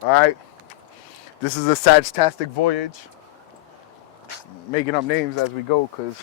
All right. This is a Sagtastic Voyage. Making up names as we go, cause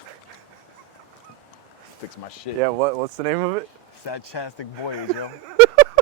fix my shit. Yeah, what's the name of it? Sagtastic Voyage, yo.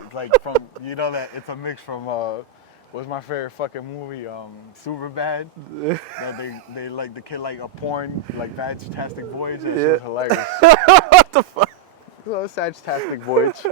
It's like from that it's a mix from what's my favorite fucking movie? Superbad. That they like the kid like a porn like Sagtastic Voyage. That shit was hilarious. What the fuck? So Sagtastic Voyage,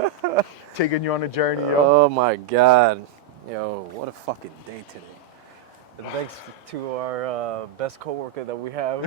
taking you on a journey, yo. Oh my god. Yo, what a fucking day today. And thanks to our best coworker that we have.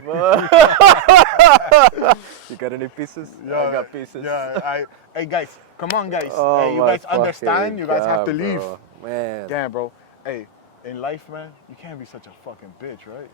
You got any pieces? Yeah, I got pieces. Yeah, hey guys, come on guys. Oh Hey, you my guys understand? You guys have to God, leave. bro. Man. Damn, bro. Hey, in life, man, you can't be such a fucking bitch, right?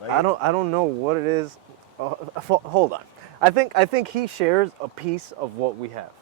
Like, I don't know what it is. Hold on. I think he shares a piece of what we have,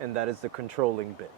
and that is the controlling bit,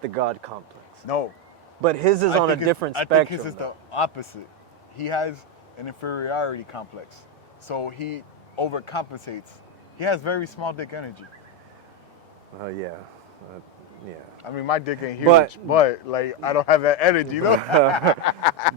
the God complex. No. But his is on a different spectrum. I think his is the opposite. He has an inferiority complex, so he overcompensates. He has very small dick energy. Oh yeah. Yeah. I mean, my dick ain't huge, but like I don't have that energy, though.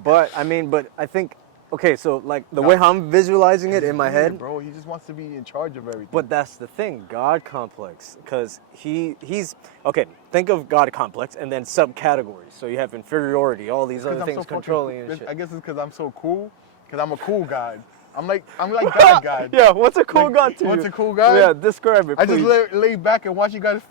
But I think, okay, so like the way I'm visualizing it in my head, bro, he just wants to be in charge of everything. But that's the thing, God complex, because he's okay. Think of God complex and then subcategories. So you have inferiority, all these other things controlling and shit. I guess it's because I'm so cool, because I'm a cool God. I'm like God. Yeah, what's a cool God to you? What's a cool God? Yeah, describe it, please. I just lay back and watch you guys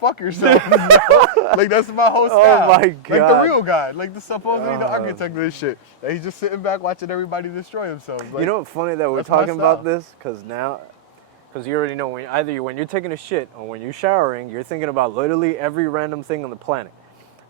fuck yourselves. Like that's my whole style. Oh my God. Like the real God, like supposedly the architect of this shit. Like he's just sitting back watching everybody destroy themselves. Like, you know what's funny that we're talking about this? Because you already know when you're taking a shit or when you're showering, you're thinking about literally every random thing on the planet.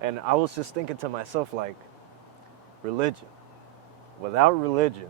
And I was just thinking to myself, like, religion. Without religion,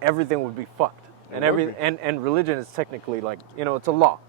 everything would be fucked. And religion is technically like, it's a law.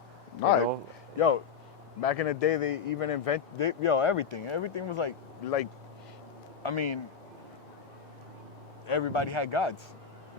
No, yo, back in the day they even invented everything. Everything was like I mean, everybody had gods,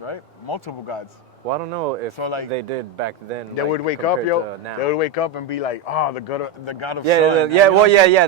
right? Multiple gods. Well, I don't know if they did back then. They would wake up, yo. They would wake up and be like, "Oh, the god of sun."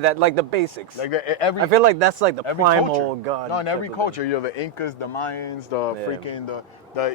That like the basics. Like I feel like that's like the primal culture. god. No, in every culture, the Incas, the Mayans,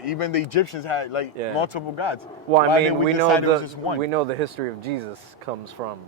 even the Egyptians had multiple gods. Well, I mean, we know the history of Jesus comes from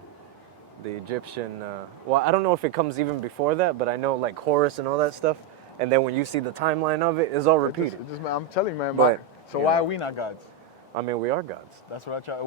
the Egyptian. Well, I don't know if it comes even before that, but I know like Horus and all that stuff. And then when you see the timeline of it, it's all repeated. I'm telling you, man. But so why are we not gods? I mean, we are gods. That's what I try.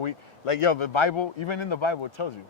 The Bible, even in the Bible, it tells you.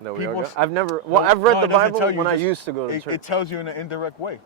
No, we are gods. I've read the Bible when I used to go to church. It tells you in an indirect way.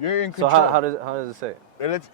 You're in control. So how does it say it?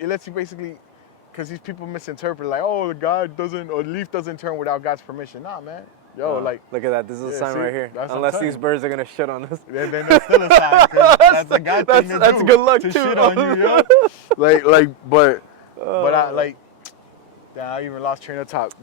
It lets you basically, because these people misinterpret like, oh, God doesn't, or the leaf doesn't turn without God's permission. Nah, man. Yo, look at that. This is a sign right here. Unless these birds are gonna shit on us. Then that's still a sign. That's a God thing to do. That's good luck to too. Shit on you, yo. I even lost train of thought.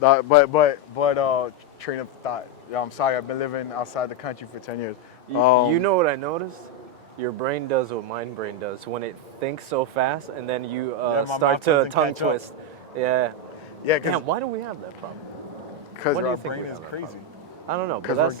Train of thought. Yo, I'm sorry. I've been living outside the country for 10 years. You know what I noticed? Your brain does what my brain does when it thinks so fast, and then you start to tongue twist. Yeah. Yeah. Damn, why do we have that problem? Because our brain is crazy. I don't know, but that's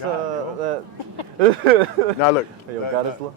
Now look. Yo, God is love.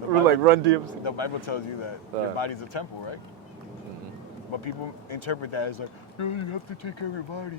We're like Run DMC. The Bible tells you that your body's a temple, right? Mm-hmm. But people interpret that as like, you have to take care of your body,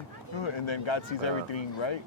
and then God sees everything, right?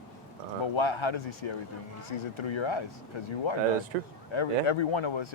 But why? How does He see everything? He sees it through your eyes, because you are. That is true. Every one of us,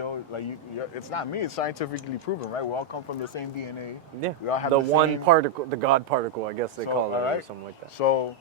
it's not me. It's scientifically proven, right? We all come from the same DNA. Yeah. We all have the one particle, the God particle, I guess they call it, or something like that. So,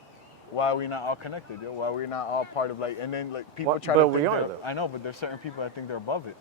why are we not all connected? Why are we not all part of and then people try to think we are though. I know, but there's certain people that think they're above it.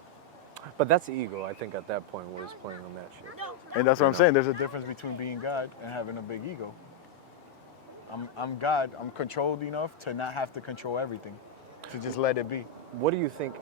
But that's ego, I think, at that point was playing on that shit. And that's what I'm saying. There's a difference between being God and having a big ego. I'm God. I'm controlled enough to not have to control everything, to just let it be. What do you think?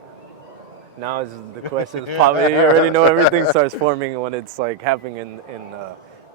Now is the questions probably you already know everything starts forming when it's like happening in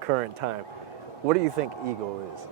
current time. What do you think ego is?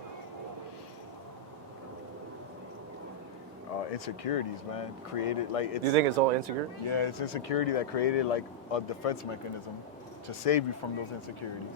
Insecurities, man. Created You think it's all insecure? Yeah, it's insecurity that created like a defense mechanism to save you from those insecurities.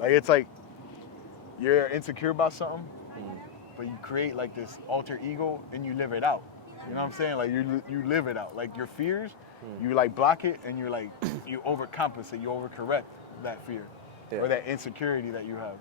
Like it's like you're insecure about something, but you create like this alter ego and you live it out. You know what I'm saying? Like you live it out. Like your fears, you like block it and you're like you overcompensate, you overcorrect that fear or that insecurity that you have.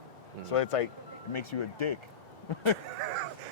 So it's like it makes you a dick.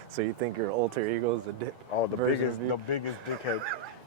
So you think your alter ego is a dick? Oh, the biggest dickhead.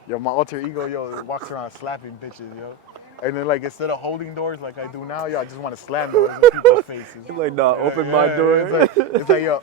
Yo, my alter ego, yo, walks around slapping bitches, yo. And then, like, instead of holding doors like I do now, yo, I just want to slam doors in people's faces. You're like, nah, open my door. It's like yo.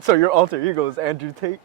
So your alter ego is Andrew Tate?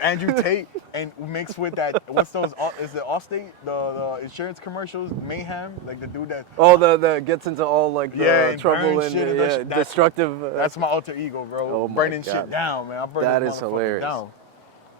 Andrew Tate, and mixed with that, what's those, is it Allstate? The insurance commercials, Mayhem, like the dude that... Oh, the gets into all, like, the trouble and shit destructive... That's my alter ego, bro. Oh Burning shit down, man. I burn that this is motherfucker hilarious. down.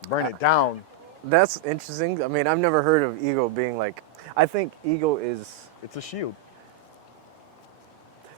Burn it down. That's interesting. I mean, I've never heard of ego being like... I think ego is... It's a shield.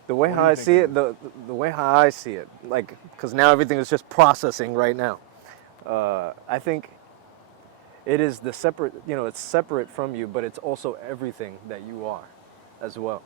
The way how I see it, the way how I see it, like, because now everything is just processing right now. I think it is the separate, it's separate from you, but it's also everything that you are as well.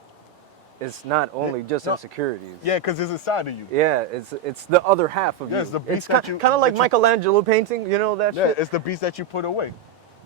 It's not only just insecurities. Yeah, because it's a side of you. Yeah, it's the other half of you. It's the beast kind of like Michelangelo painting, that shit? Yeah, it's the beast that you put away.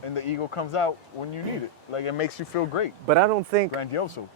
And the ego comes out when you need it. Like, it makes you feel great. But I don't think... Grandioso.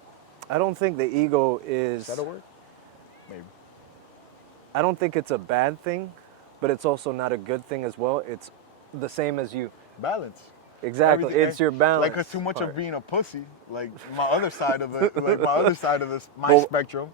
I don't think the ego is... Is that a word? Maybe. I don't think it's a bad thing, but it's also not a good thing as well. It's the same as you. Balance. Exactly. It's your balance. Like, cause too much of being a pussy. Like my other side of the my spectrum.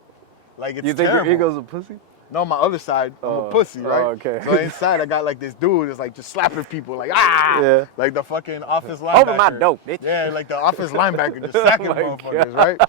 Like it's You think terrible. your ego's a pussy? No, my other side, I'm a pussy, right? Oh, okay. So inside, I got like this dude that's like just slapping people, like Yeah. like the fucking office linebacker. Open my dope, bitch. Yeah, like the office linebacker, just sacking Oh my motherfuckers, right?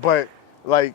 But like,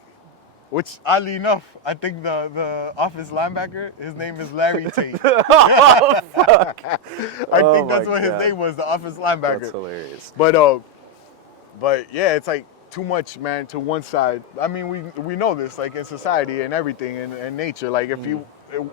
which oddly enough, I think the office linebacker, his name is Larry Tate. Oh, fuck. I think that's what his name was, the office linebacker. That's hilarious. But yeah, it's like too much, man, to one side. I mean, we know this, like in society and everything, and nature. Like if you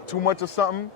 too much of something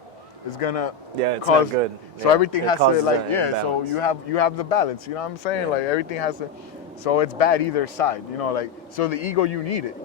is gonna it's cause, not good. So everything has to like So imbalance. you have the balance. You know what I'm saying? Like everything has to. So it's bad either side. Like so the ego, you need it.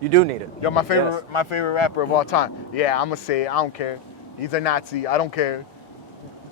You do need it. Yo, my favorite rapper of all time. Yeah, I'ma say it. I don't care. He's a Nazi. I don't care.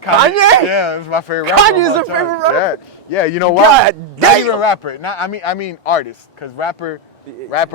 Kanye? Yeah, it's my favorite rapper. Kanye's a favorite rapper? Yeah, you know what? God Not even damn. rapper. I mean artist. Cause rapper,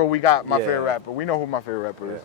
we got my favorite rapper. We know who my favorite rapper is.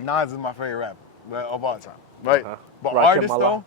Nas is my favorite rapper of all time. Right? But Rakim artists Allah. though.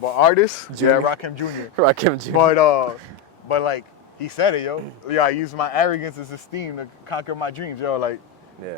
But artists, Junior. yeah, Rakim Jr. Rakim Jr. But like he said it, yo. Yeah, I use my arrogance as esteem to conquer my dreams, yo. Like,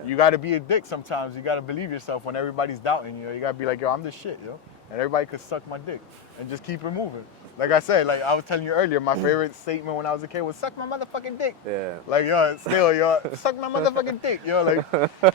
you gotta be a dick sometimes. You gotta believe yourself when everybody's doubting you. You gotta be like, yo, I'm the shit, yo. And everybody could suck my dick and just keep it moving. Like I said, like I was telling you earlier, my favorite statement when I was a kid was suck my motherfucking dick. Yeah. Like, yo, still, yo, suck my motherfucking dick, yo. Like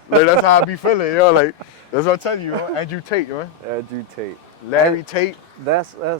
that's how I be feeling, yo. Like, that's what I'm telling you, yo. Andrew Tate, yo. Andrew Tate. Larry Tate. That's a...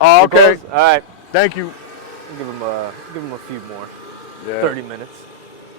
Oh, okay. All right. Thank you. Give him a few more. Yeah. 30 minutes.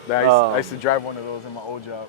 I used to drive one of those in my old job.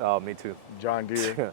Oh, me too. John Deere.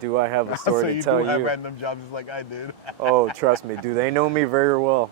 Do I have a story so to you tell do you? have random jobs just like I did. Oh, trust me. Do they know me very well?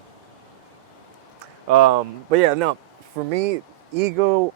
But yeah, no. For me, ego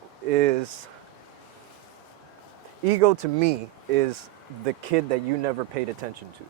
to me is the kid that you never paid attention to.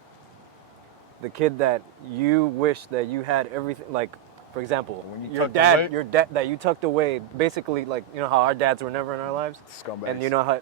The kid that you wish that you had everything, like, for example, your dad that you tucked away, basically, like, you know how our dads were never in our lives? Scumbags. And you know how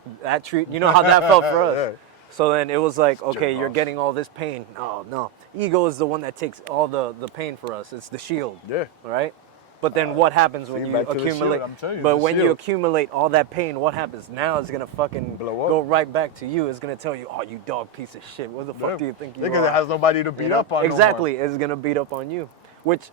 that felt for us. Yeah. So then it was like, okay, you're getting all this pain. Oh, no. Ego is the one that takes all the pain for us. It's the shield. Yeah. Right? But then what happens when you accumulate? You accumulate all that pain, what happens? Now it's gonna fucking go right back to you. It's gonna tell you, "Oh, you dog piece of shit. What the fuck do you think you are?" Because it has nobody to beat up on. Exactly, no more. It's gonna beat up on you, which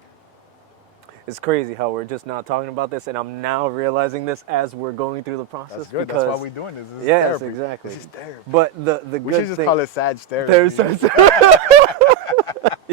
is crazy how we're just not talking about this, and I'm now realizing this as we're going through the process. That's good. Because, that's why we're doing this. This is yes, therapy. Exactly. This is therapy. But the we good should just thing, call it Sag therapy.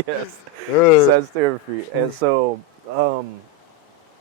Yes, Sag therapy, and so.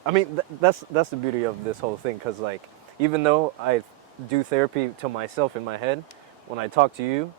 I mean, that's the beauty of this whole thing, because, like, even though I do therapy to myself in my head, when I talk to you,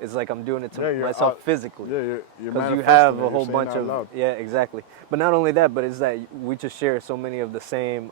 it's like I'm doing it to myself physically. Yeah, you're because you have a whole bunch of... Yeah, exactly. But not only that, but it's that we just share so many of the same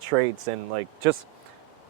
traits and, like, just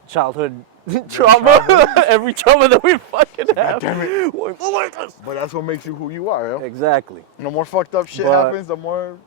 childhood trauma. Every trauma that we fucking have. damn it. We're like this. But that's what makes you who you are, yo. Exactly. The more fucked up shit But- happens, the more,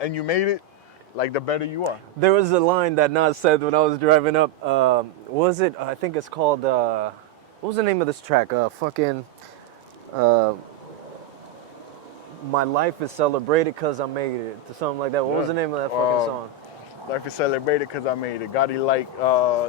and you made it, like the better you are. There was a line that Nas said when I was driving up. What was it? I think it's called. What was the name of this track? My life is celebrated because I made it. To something like that. What was the name of that fucking song? Life is celebrated because I made it. Gotti like,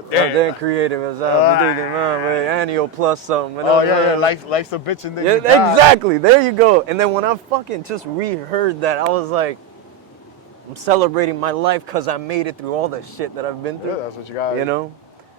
Damn creative as annual plus something. Oh yeah, life's a bitch and then Yeah, you die. exactly. There you go. And then when I fucking just reheard that, I was like, I'm celebrating my life because I made it through all the shit that I've been through. Yeah, that's what you got. You know,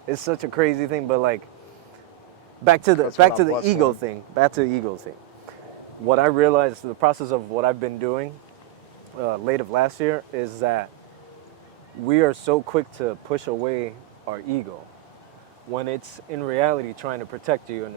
it's such a crazy thing. But like, back to the ego thing. Back to the ego thing. What I realized, the process of what I've been doing, late of last year, is that we are so quick to push away our ego, when it's in reality trying to protect you and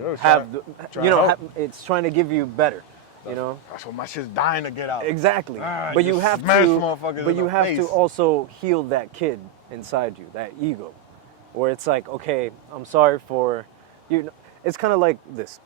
it's trying to give you better. You know, that's what my shit's dying to get out. Exactly. But you have to also heal that kid inside you, that ego, where it's like, okay, I'm sorry for you. It's kind of like this.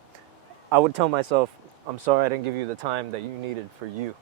I would tell myself, I'm sorry I didn't give you the time that you needed for you.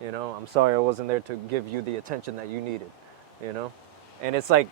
You know, I'm sorry I wasn't there to give you the attention that you needed. You know, and it's like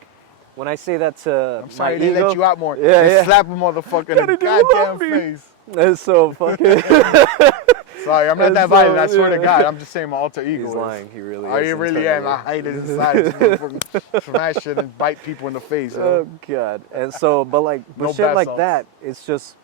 when I say that to I'm sorry my they ego, let you out more. Yeah. Slap a motherfucker in the goddamn face. That's so fucking. Sorry, I'm not that violent. I swear to God, I'm just saying my alter ego. He's lying. He really is. I really am. I hide it inside. Smash shit and bite people in the face. Oh God. And so, but No shit like bath that, it's just,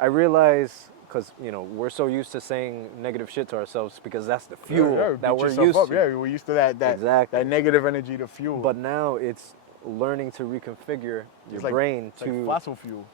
I realize, because we're so used to saying negative shit to ourselves because that's the fuel that we're used to. Yeah, we're used to that Exactly. that negative energy to fuel. But now it's learning to reconfigure your brain to like fossil fuel.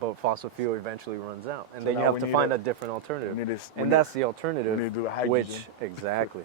But fossil fuel eventually runs out, and So then you now have to find a different alternative. That's the alternative. We need to do the hydrogen. Which exactly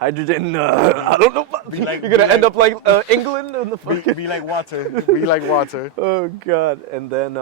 hydrogen. I don't know. You're gonna end up like England in the fucking. Be like water. Be like water. Oh God! And then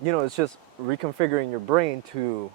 it's just reconfiguring your brain to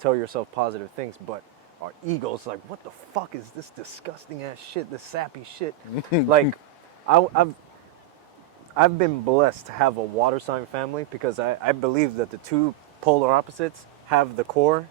tell yourself positive things, but our ego's like, what the fuck is this disgusting ass shit, this sappy shit? Like, I've been blessed to have a water sign family because I believe that the two polar opposites have the core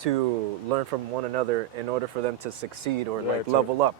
to learn from one another in order for them to succeed or level up,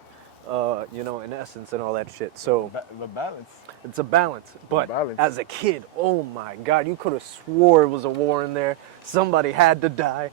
in essence and all that shit. So the balance. It's a balance. But as a kid, oh my God, you could have swore it was a war in there. Somebody had to die.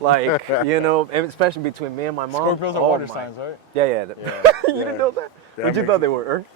Like, especially between me and my mom. Scorpios are water signs, right? Yeah. You didn't know that? Yeah, But you thought they were Earth?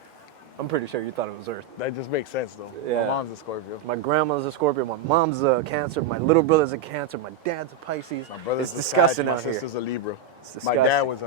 I'm pretty sure you thought it was Earth. That just makes sense, though. Yeah. My mom's a Scorpio. My grandma's a Scorpio. My mom's a Cancer. My little brother's a Cancer. My dad's a Pisces. My brother's it's disgusting out here. My here. sister's a Libra. It's My disgusting. dad was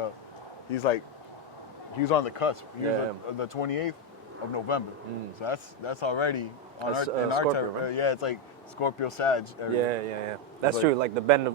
he was on the cusp. He was the 28th of November. So that's already on in our Scorpio, territory. right? Yeah, it's like Scorpio Sag. Yeah. That's true. Like the blend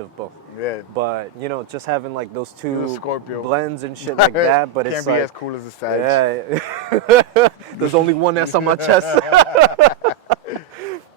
of both. Yeah. But just having like those two Scorpio. blends and shit like that. But Can't it's be like as cool as a Sag. Yeah. There's only one S on my chest.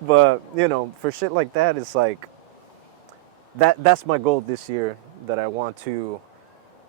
But for shit like that, it's like that's my goal this year. That I want to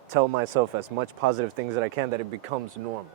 tell myself as much positive things that I can, that it becomes normal.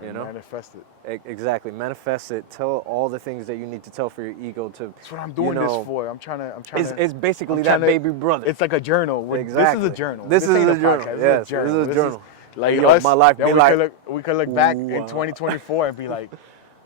Manifest it. Exactly. Manifest it. Tell all the things that you need to tell for your ego to. That's what I'm doing this for. I'm trying to. It's basically that baby brother. It's like a journal. Exactly. This is a journal. This is a journal. Yes, this is a journal. Like us, my life. Then we could look back in 2024 and be like,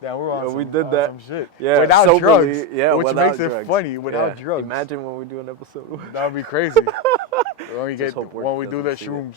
damn, we're on we did that. some shit. Yeah, without soberly, drugs. yeah, which without makes drugs. it funny. Without drugs. Imagine when we do an episode. That would be crazy. when we do the see shrooms.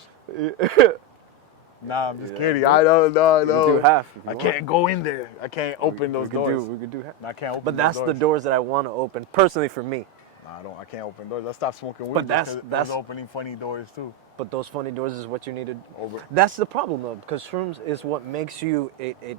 Nah, I'm just kidding. Yeah. I don't know. We can do half. I can't go in there. I can't open those doors. We could do half. I can't open. But that's the doors that I want to open personally for me. Nah, I can't open doors. I stopped smoking weed. But that's opening funny doors too. But those funny doors is what you needed. Over. That's the problem though, because shrooms is what makes you. It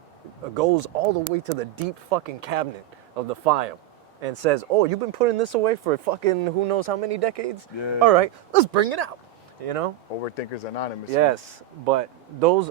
goes all the way to the deep fucking cabinet of the file, and says, "Oh, you've been putting this away for fucking who knows how many decades? Yeah. All right, let's bring it out." Overthinkers Anonymous. Yes, but those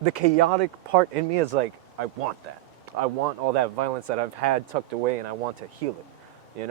the chaotic part in me is like, I want that. I want all that violence that I've had tucked away, and I want to heal it.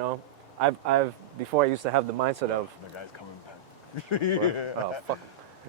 I've before I used to have the mindset of the guy's coming back. oh fuck.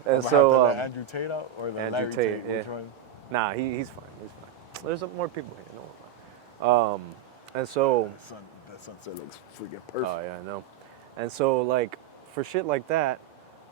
And so Andrew Tate out or the Andrew Larry Tate, Tate? Which one? Nah, he's fine. He's fine. There's more people here. No. And so. That sunset looks freaking perfect. Oh yeah, I know. And so like for shit like that,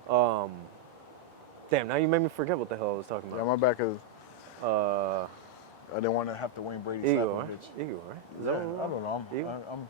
damn. Now you made me forget what the hell I was talking about. Yeah, my bad, cause I didn't want to have to Wayne Brady slap Ego, a right? bitch. Ego, right? Is Yeah, that what I don't know. I'm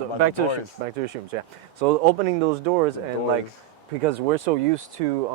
No. Back the to the doors. shrooms. Back to the shrooms. Yeah. So opening those doors and like because we're so used to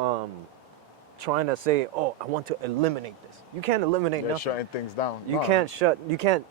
trying to say, oh, I want to eliminate this. You can't eliminate nothing. shutting things down. You can't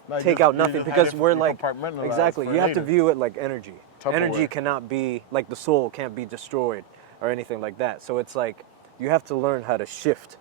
No, take out nothing because we're like compartmentalize exactly. for You have to later. view it like energy. Tupperware. Energy cannot be like the soul can't be destroyed or anything like that. So it's like you have to learn how to shift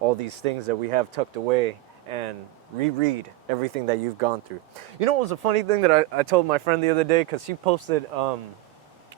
all these things that we have tucked away and reread everything that you've gone through. You know what was a funny thing that I told my friend the other day because she posted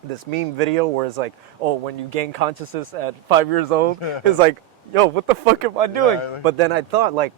this meme video where it's like, oh, when you gain consciousness at 5 years old, it's like, yo, what the fuck am I doing? Yeah. But then I thought, like,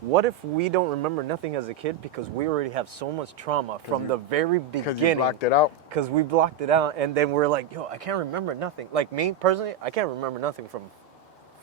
what if we don't remember nothing as a kid because we already have so much trauma from the very beginning? Because you blocked it out. Because we blocked it out, and then we're like, yo, I can't remember nothing. Like me, personally, I can't remember nothing from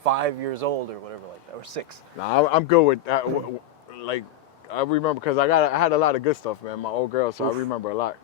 5 years old or whatever like that, or 6. Nah, I'm good with that. Like, I remember because I had a lot of good stuff, man. My old girl, so I remember a lot.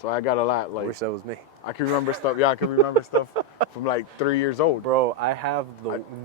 So I got a lot. I Like, wish that was me. I can remember stuff. Yeah, I can remember stuff from like 3 years old. Bro, I have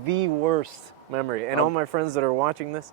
the worst memory. And all my friends that are watching this,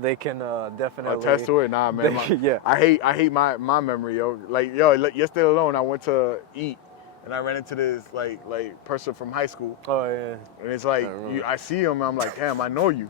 they can definitely Attest to it. Nah, man. Yeah. I hate my memory, yo. Like, yo, yesterday alone, I went to eat, and I ran into this like person from high school. Oh yeah. And it's like I see him, and I'm like, damn, I know you.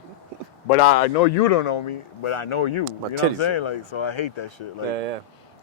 But I know you don't know me, but I know you. My You know what I'm titties. saying? Like, so I hate that shit. Like, Yeah.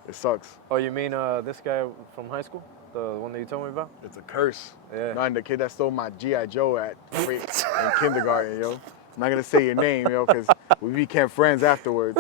it sucks. Oh, you mean this guy from high school? The one that you told me about? It's a curse. Yeah. Man, the kid that stole my G.I. Joe in kindergarten, yo. I'm not gonna say your name, yo, because we became friends afterwards.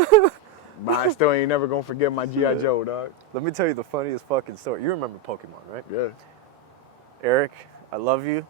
But I still ain't never gonna forget my G.I. Joe, dog. Let me tell you the funniest fucking story. You remember Pokemon, right? Yeah. Eric, I love you.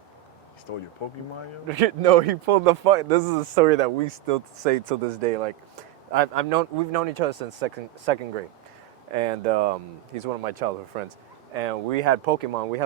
He stole your Pokemon, yo? No, he pulled the fuck. This is a story that we still say to this day. Like, we've known each other since second grade, and he's one of my childhood friends. And we had Pokemon. We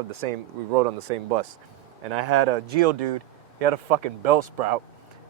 rode on the same bus, and I had a Geodude. He had a fucking Bellsprout,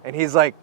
and he's like,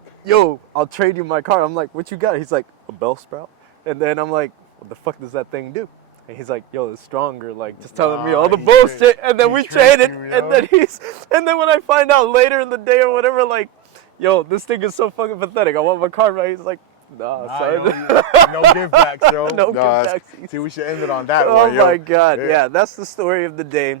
"Yo, I'll trade you my car." I'm like, "What you got?" He's like, "A Bellsprout," and then I'm like, "What the fuck does that thing do?" And he's like, "Yo, it's stronger." Like, just telling me all the bullshit, and then we traded, and then when I find out later in the day or whatever, like, "Yo, this thing is so fucking pathetic. I want my car back." He's like, "Nah, son." Yo, no give backs, yo. No give backs. See, we should end it on that Oh one, yo. my God, yeah, that's the story of the day.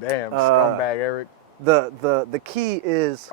Damn, scumbag Eric. The key is,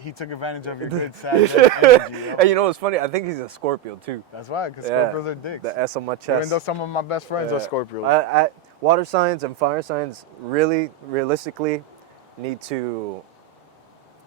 He took advantage of your good Sag energy, yo. and you know what's funny? I think he's a Scorpio too. That's why, because Yeah. Scorpios are dicks. The S on my chest. Even though some of my best friends are Scorpios. Water signs and fire signs really, realistically, need to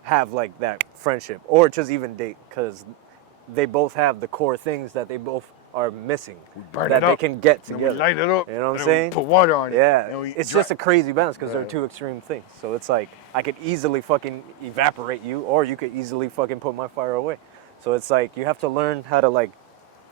have like that friendship or just even date because they both have the core things that they both are missing burn that it they up, can get Then together. we light it up. You know what I'm and then saying? We put water on it. Yeah, and we it's dry- just a crazy balance because they're Right. two extreme things. So it's like I could easily fucking evaporate you, or you could easily fucking put my fire away. So it's like you have to learn how to like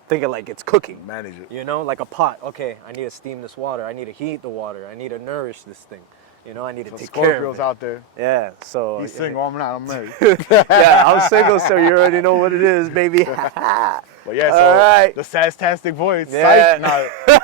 think of like it's cooking. manage it. You know, like a pot. Okay, I need to steam this water. I need to heat the water. I need to nourish this thing. You know, I need to So take care of Scorpios it. out there. Yeah, so He's single. I'm not. I'm married. yeah, I'm single, so you already know what it is, baby. But yeah, so All right. the Sagtastic Voyage. Yeah. Psych,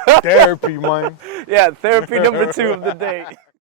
not therapy, man. Yeah, therapy number 2 of the day.